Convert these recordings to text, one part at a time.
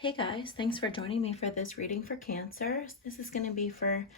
Hey guys, thanks for joining me for this reading for Cancer. This is going to be for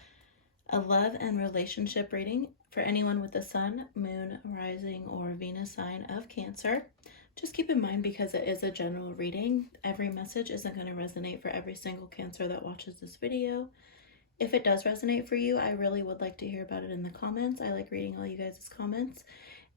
a love and relationship reading for anyone with the Sun, Moon, Rising, or Venus sign of Cancer. Just keep in mind, because it is a general reading, every message isn't going to resonate for every single Cancer that watches this video. If it does resonate for you, I really would like to hear about it in the comments. I like reading all you guys' comments.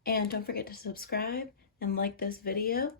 And don't forget to subscribe and like this video.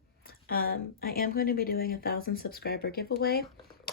I am going to be doing a 1,000 subscriber giveaway.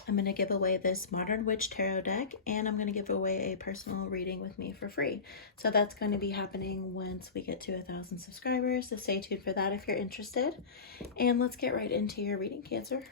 I'm going to give away this Modern Witch Tarot deck, and I'm going to give away a personal reading with me for free. So that's going to be happening once we get to 1,000 subscribers, so stay tuned for that if you're interested. And let's get right into your reading, Cancer.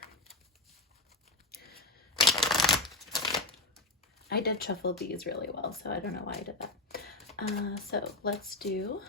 I did shuffle these really well, so I don't know why I did that. So let's do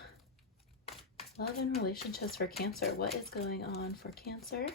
love and relationships for Cancer. What is going on for Cancer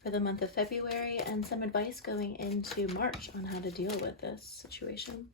for the month of February, and some advice going into March on how to deal with this situation.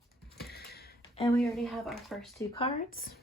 And we already have our first two cards.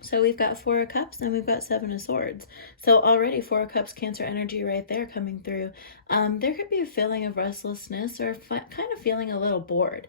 So we've got Four of Cups and we've got Seven of Swords. So already Four of Cups Cancer energy right there coming through. There could be a feeling of restlessness or kind of feeling a little bored.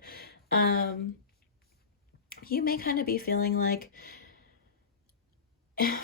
You may kind of be feeling like,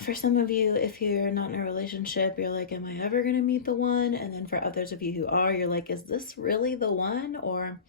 for some of you, if you're not in a relationship, you're like, am I ever going to meet the one? And then for others of you who are, you're like, is this really the one? Or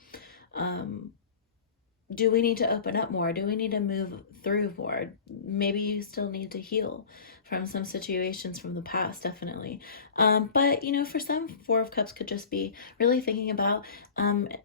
do we need to open up more? Do we need to move through more? Maybe you still need to heal from some situations from the past, definitely. But, you know, for some, Four of Cups could just be really thinking about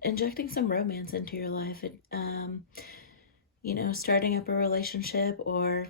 injecting some romance into your life. You know, starting up a relationship, or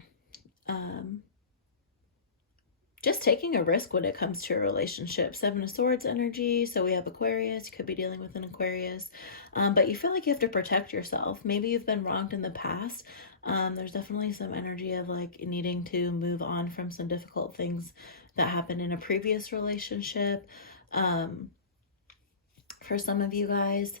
just taking a risk when it comes to a relationship. Seven of Swords energy, so we have Aquarius. You could be dealing with an Aquarius, but you feel like you have to protect yourself. Maybe you've been wronged in the past. There's definitely some energy of like needing to move on from some difficult things that happened in a previous relationship. For some of you guys,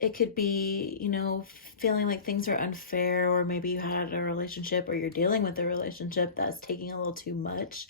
it could be, you know, feeling like things are unfair, or maybe you had a relationship, or you're dealing with a relationship that's taking a little too much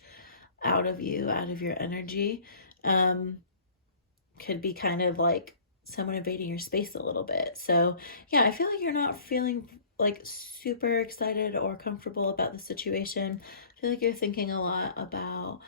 out of you, out of your energy. Could be kind of like someone invading your space a little bit. So yeah, I feel like you're not feeling like super excited or comfortable about the situation. I feel like you're thinking a lot about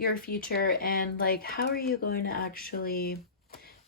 your future, and like, how are you going to actually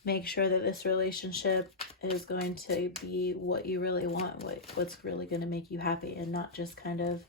make sure that this relationship is going to be what you really want, what's really going to make you happy, and not just kind of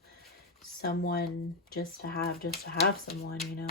someone just to have someone, you know.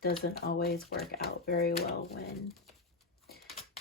Doesn't always work out very well when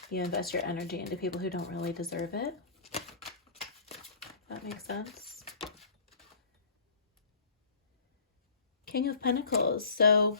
you invest your energy into people who don't really deserve it. That makes sense. King of Pentacles. So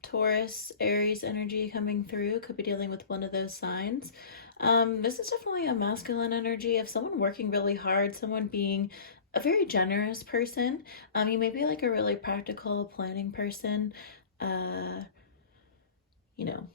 Taurus, Aries energy coming through. Could be dealing with one of those signs. This is definitely a masculine energy of someone working really hard, someone being a very generous person. You may be like a really practical planning person, you know,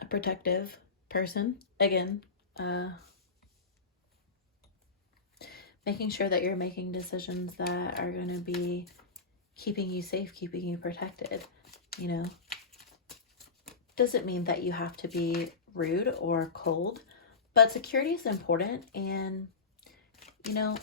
a protective person. Again, making sure that you're making decisions that are going to be keeping you safe, keeping you protected, you know. Doesn't mean that you have to be rude or cold, but security is important, and you know,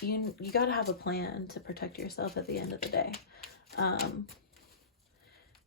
you got to have a plan to protect yourself at the end of the day.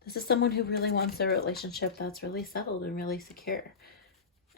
This is someone who really wants a relationship that's really settled and really secure,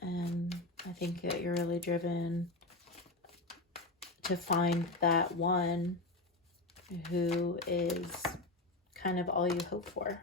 and I think that you're really driven to find that one who is kind of all you hope for.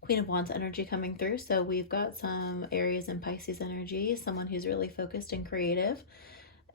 Queen of Wands energy coming through. So we've got some Aries and Pisces energy, someone who's really focused and creative.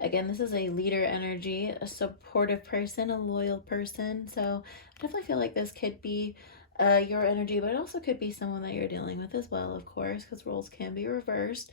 Again, this is a leader energy, a supportive person, a loyal person. So I definitely feel like this could be your energy, but it also could be someone that you're dealing with as well, of course, because roles can be reversed.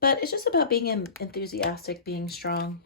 But it's just about being enthusiastic, being strong.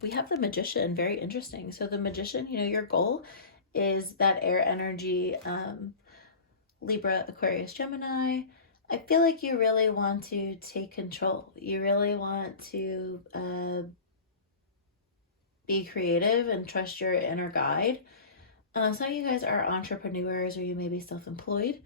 We have the Magician, very interesting. So the Magician, you know, your goal is that air energy, Libra, Aquarius, Gemini. I feel like you really want to take control. You really want to be creative and trust your inner guide. Some of you guys are entrepreneurs, or you may be self-employed,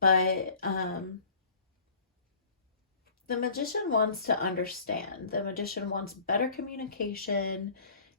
but the Magician wants to understand. The Magician wants better communication.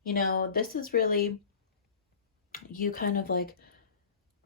You know, this is really you kind of like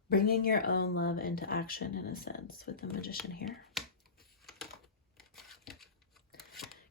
bringing your own love into action in a sense with the Magician here.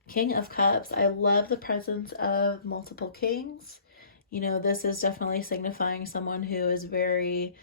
King of Cups. I love the presence of multiple kings. You know, this is definitely signifying someone who is very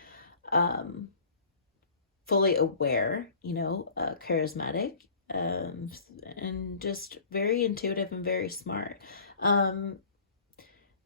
fully aware, you know, charismatic, and just very intuitive and very smart.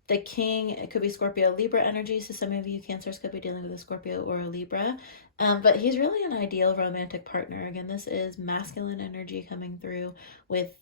The king, it could be Scorpio, Libra energy. So some of you Cancers could be dealing with a Scorpio or a Libra. But he's really an ideal romantic partner. Again, this is masculine energy coming through with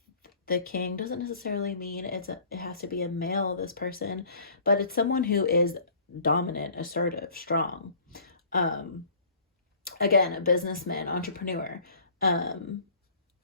the king. Doesn't necessarily mean it has to be a male, this person, but it's someone who is dominant, assertive, strong. Again, a businessman, entrepreneur.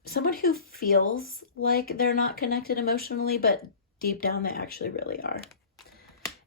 Someone who feels like they're not connected emotionally, but deep down they actually really are.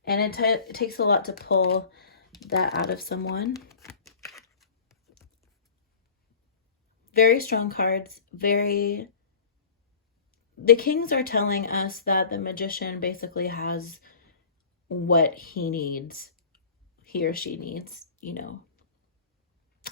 And it takes a lot to pull that out of someone. Very strong cards. The kings are telling us that the Magician basically has what he needs, he or she needs, you know,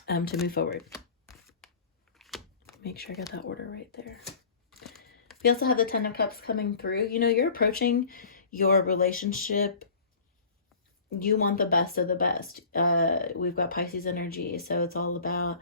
to move forward. Make sure I got that order right there. We also have the Ten of Cups coming through. You know, you're approaching your relationship. You want the best of the best. We've got Pisces energy, so it's all about,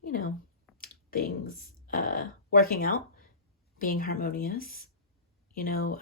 you know, things working out, being harmonious, you know,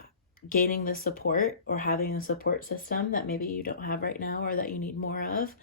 gaining the support or having a support system that maybe you don't have right now or that you need more of.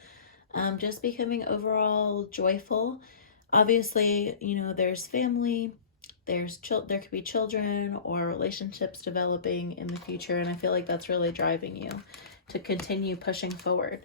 Just becoming overall joyful. Obviously, you know, there's family, there could be children or relationships developing in the future, and I feel like that's really driving you to continue pushing forward.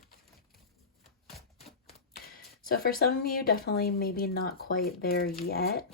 So for some of you, definitely maybe not quite there yet,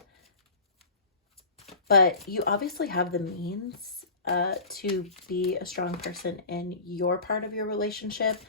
but you obviously have the means to be a strong person in your part of your relationship.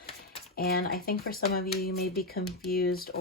And I think for some of you, you may be confused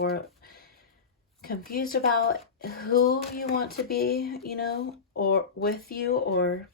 about who you want to be, you know, or with you, or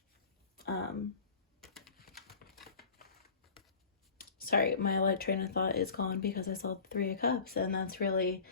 sorry, my train of thought is gone because I saw the Three of Cups, and that's really,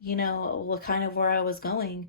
you know, kind of where I was going.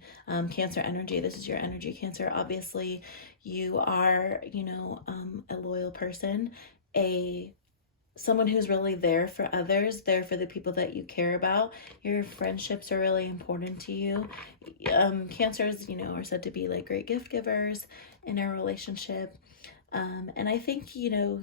Cancer energy, this is your energy, Cancer. Obviously, you are, you know, a loyal person, someone who's really there for others, there for the people that you care about. Your friendships are really important to you. Cancers, you know, are said to be like great gift givers in a relationship. And I think, you know,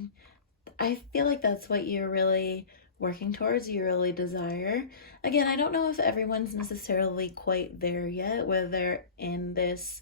I feel like that's what you're really working towards, you really desire. Again, I don't know if everyone's necessarily quite there yet, whether they're in this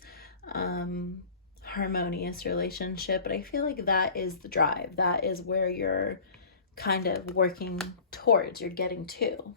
harmonious relationship, but I feel like that is the drive. That is where you're kind of working towards, you're getting to.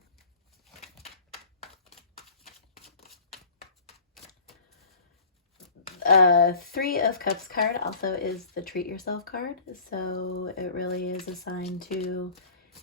Three of Cups card also is the treat yourself card. So it really is a sign to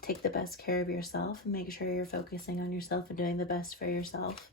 take the best care of yourself and make sure you're focusing on yourself and doing the best for yourself.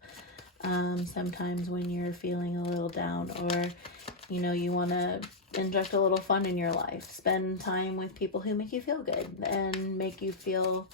Sometimes when you're feeling a little down, or, you know, you want to inject a little fun in your life, spend time with people who make you feel good and make you feel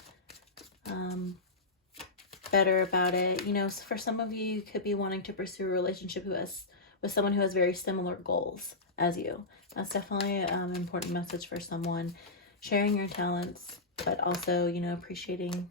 better about it. You know, for some of you, you could be wanting to pursue a relationship with someone who has very similar goals as you. That's definitely an important message for someone. Sharing your talents, but also, you know, appreciating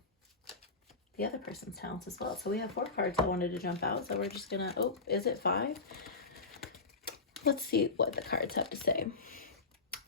the other person's talents as well. So we have 4 cards that wanted to jump out. So we're just gonna, oh, is it 5? Let's see what the cards have to say.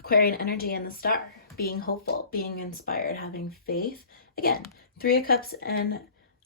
Aquarian energy and the Star. Being hopeful, being inspired, having faith. Again, 3 of Cups and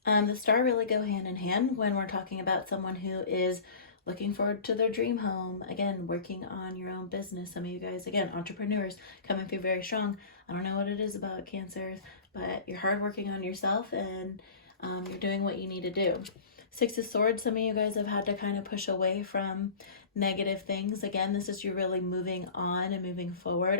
the Star really go hand in hand when we're talking about someone who is looking forward to their dream home. Again, working on your own business. Some of you guys, again, entrepreneurs, coming through very strong. I don't know what it is about Cancers, but you're hard working on yourself, and you're doing what you need to do. Six of Swords, some of you guys have had to kind of push away from negative things. Again, this is you really moving on and moving forward.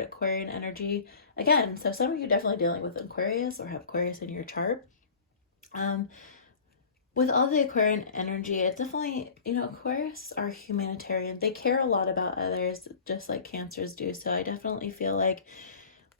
Aquarian energy. Again, so some of you definitely dealing with Aquarius or have Aquarius in your chart. With all the Aquarian energy, it definitely, Aquarius are humanitarian. They care a lot about others, just like Cancers do. So I definitely feel like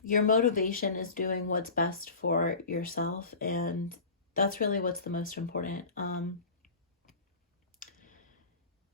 your motivation is doing what's best for yourself, and that's really what's the most important.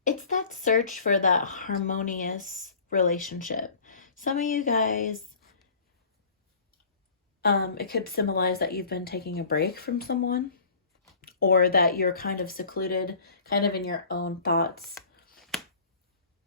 It's that search for that harmonious relationship. Some of you guys, it could symbolize that you've been taking a break from someone, or that you're kind of secluded, kind of in your own thoughts.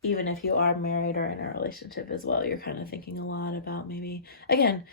Even if you are married or in a relationship as well, you're kind of thinking a lot about maybe, again,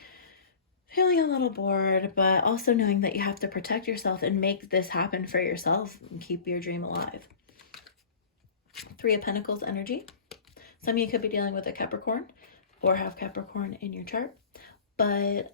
feeling a little bored, but also knowing that you have to protect yourself and make this happen for yourself and keep your dream alive. Three of Pentacles energy. Some of you could be dealing with a Capricorn or have Capricorn in your chart, but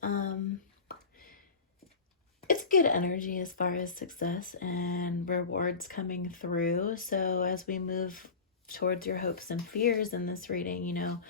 it's good energy as far as success and rewards coming through. So as we move towards your hopes and fears in this reading,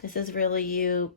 this is really you.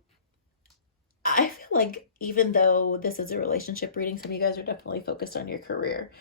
I feel like even though this is a relationship reading, some of you guys are definitely focused on your career,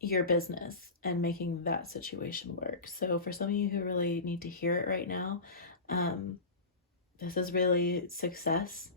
your business, and making that situation work. So for some of you who really need to hear it right now, this is really success.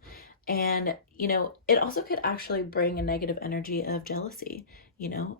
And, it also could actually bring a negative energy of jealousy,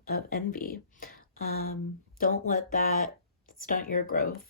of envy. Don't let that stunt your growth.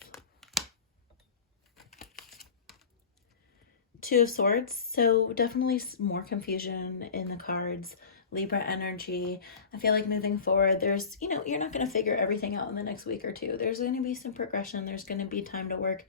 Two of Swords. So definitely more confusion in the cards. Libra energy. I feel like moving forward, there's, you're not going to figure everything out in the next week or two. There's going to be some progression. There's going to be time to work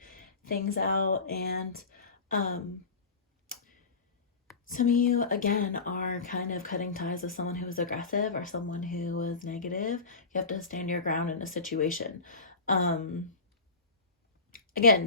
things out. And, some of you, again, are kind of cutting ties with someone who is aggressive or someone who was negative. You have to stand your ground in a situation. Again,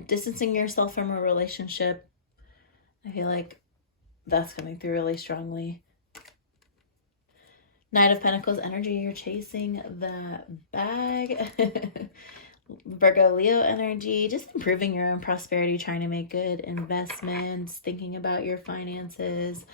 distancing yourself from a relationship. I feel like that's coming through really strongly. Knight of Pentacles energy. You're chasing the bag. Virgo, Leo energy, just improving your own prosperity, trying to make good investments, thinking about your finances,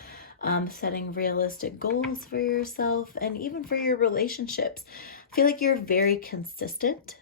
setting realistic goals for yourself and even for your relationships. I feel like you're very consistent,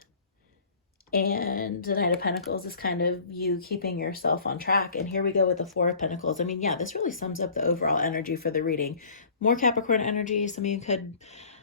and the Knight of Pentacles is kind of you keeping yourself on track. And here we go with the Four of Pentacles. I mean, yeah, this really sums up the overall energy for the reading. More Capricorn energy. Some of you could,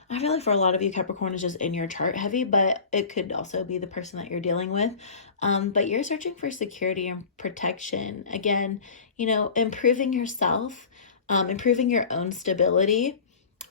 I feel like for a lot of you, Capricorn is just in your chart heavy, but it could also be the person that you're dealing with. But you're searching for security and protection. Again, improving yourself, improving your own stability.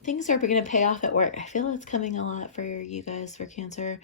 Things are going to pay off at work. I feel it's coming a lot for you guys, for Cancer.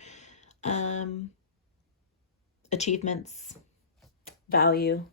Achievements, value.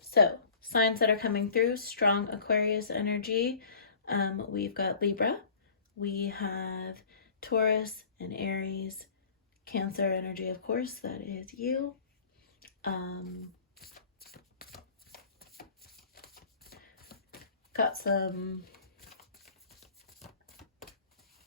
So signs that are coming through: strong Aquarius energy. We've got Libra, we have Taurus and Aries, Cancer energy, of course, that is you. Got some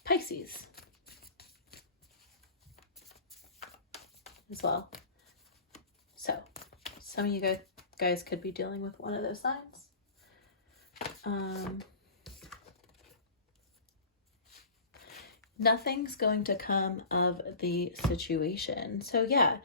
Pisces as well. So some of you guys could be dealing with one of those signs. Nothing's going to come of the situation. So yeah,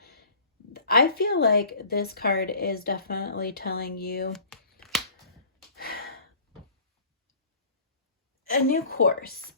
I feel like this card is definitely telling you a new course.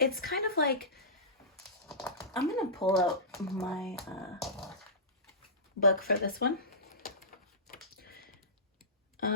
It's kind of like, I'm going to pull out my book for this one.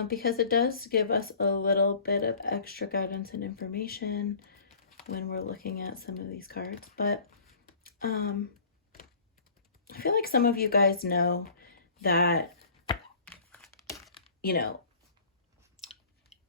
Because it does give us a little bit of extra guidance and information when we're looking at some of these cards. But I feel like some of you guys know that,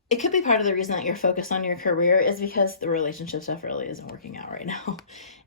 it could be part of the reason that you're focused on your career is because the relationship stuff really isn't working out right now.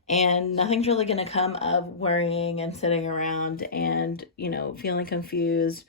And nothing's really going to come of worrying and sitting around and, you know, feeling confused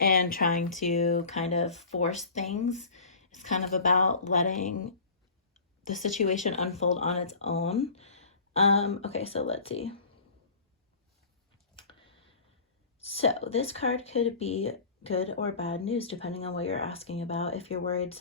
and trying to kind of force things. It's kind of about letting the situation unfold on its own. Okay, so let's see. So this card could be good or bad news depending on what you're asking about. If you're worried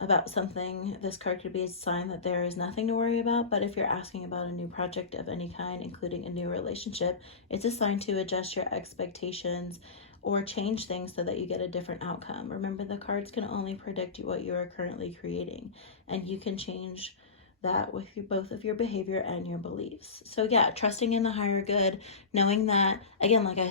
about something, this card could be a sign that there is nothing to worry about. But if you're asking about a new project of any kind, including a new relationship, it's a sign to adjust your expectations or change things so that you get a different outcome. Remember, the cards can only predict what you are currently creating, and you can change that with both of your behavior and your beliefs. So yeah, trusting in the higher good, knowing that, again, like I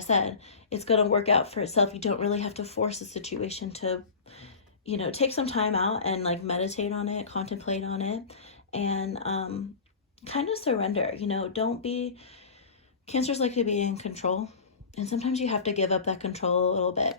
said, it's going to work out for itself. You don't really have to force a situation to, you know, take some time out and like meditate on it, contemplate on it, and kind of surrender. You know, don't be, Cancers like to be in control, and sometimes you have to give up that control a little bit,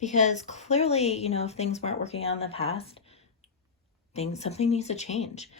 because clearly, you know, if things weren't working out in the past, something needs to change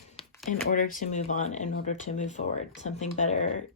in order to move on, in order to move forward. Something better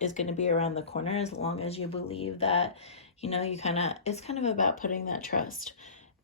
is going to be around the corner, as long as you believe that, you know, it's kind of about putting that trust.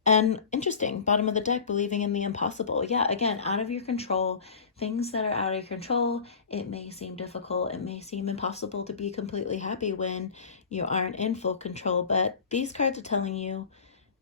And interesting, bottom of the deck, believing in the impossible. Yeah, again, out of your control, things that are out of your control, it may seem difficult, it may seem impossible to be completely happy when you aren't in full control. But these cards are telling you,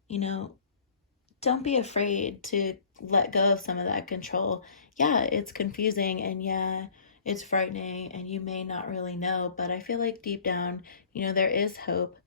you know, don't be afraid to let go of some of that control. Yeah, it's confusing, and yeah, it's frightening, and you may not really know, but I feel like deep down, you know, there is hope.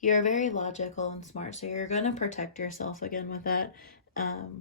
You're very logical and smart, so you're going to protect yourself again with that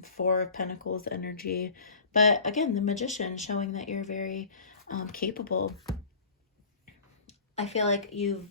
Four of Pentacles energy. But again, the Magician, showing that you're very capable. I feel like you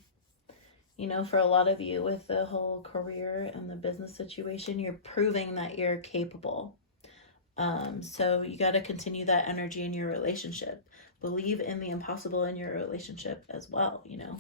know, for a lot of you with the whole career and the business situation, you're proving that you're capable. So you got to continue that energy in your relationship. Believe in the impossible in your relationship as well, you know.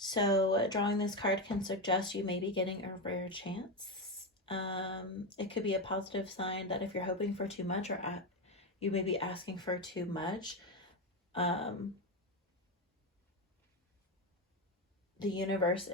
So drawing this card can suggest you may be getting a rare chance. It could be a positive sign that if you're hoping for too much, or you may be asking for too much, the universe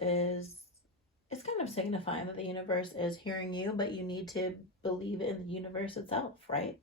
it's kind of signifying that the universe is hearing you, but you need to believe in the universe itself, right?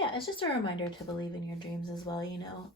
Yeah, it's just a reminder to believe in your dreams as well, you know.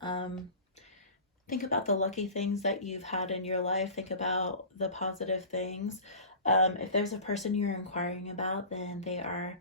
Think about the lucky things that you've had in your life. Think about the positive things. If there's a person you're inquiring about, then they are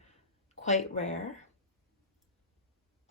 quite rare.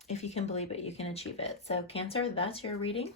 If you can believe it, you can achieve it. So Cancer, that's your reading.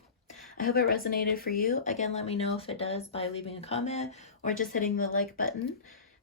I hope it resonated for you. Again, let me know if it does by leaving a comment or just hitting the like button.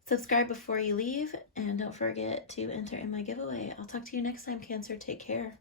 Subscribe before you leave, and don't forget to enter in my giveaway. I'll talk to you next time, Cancer. Take care.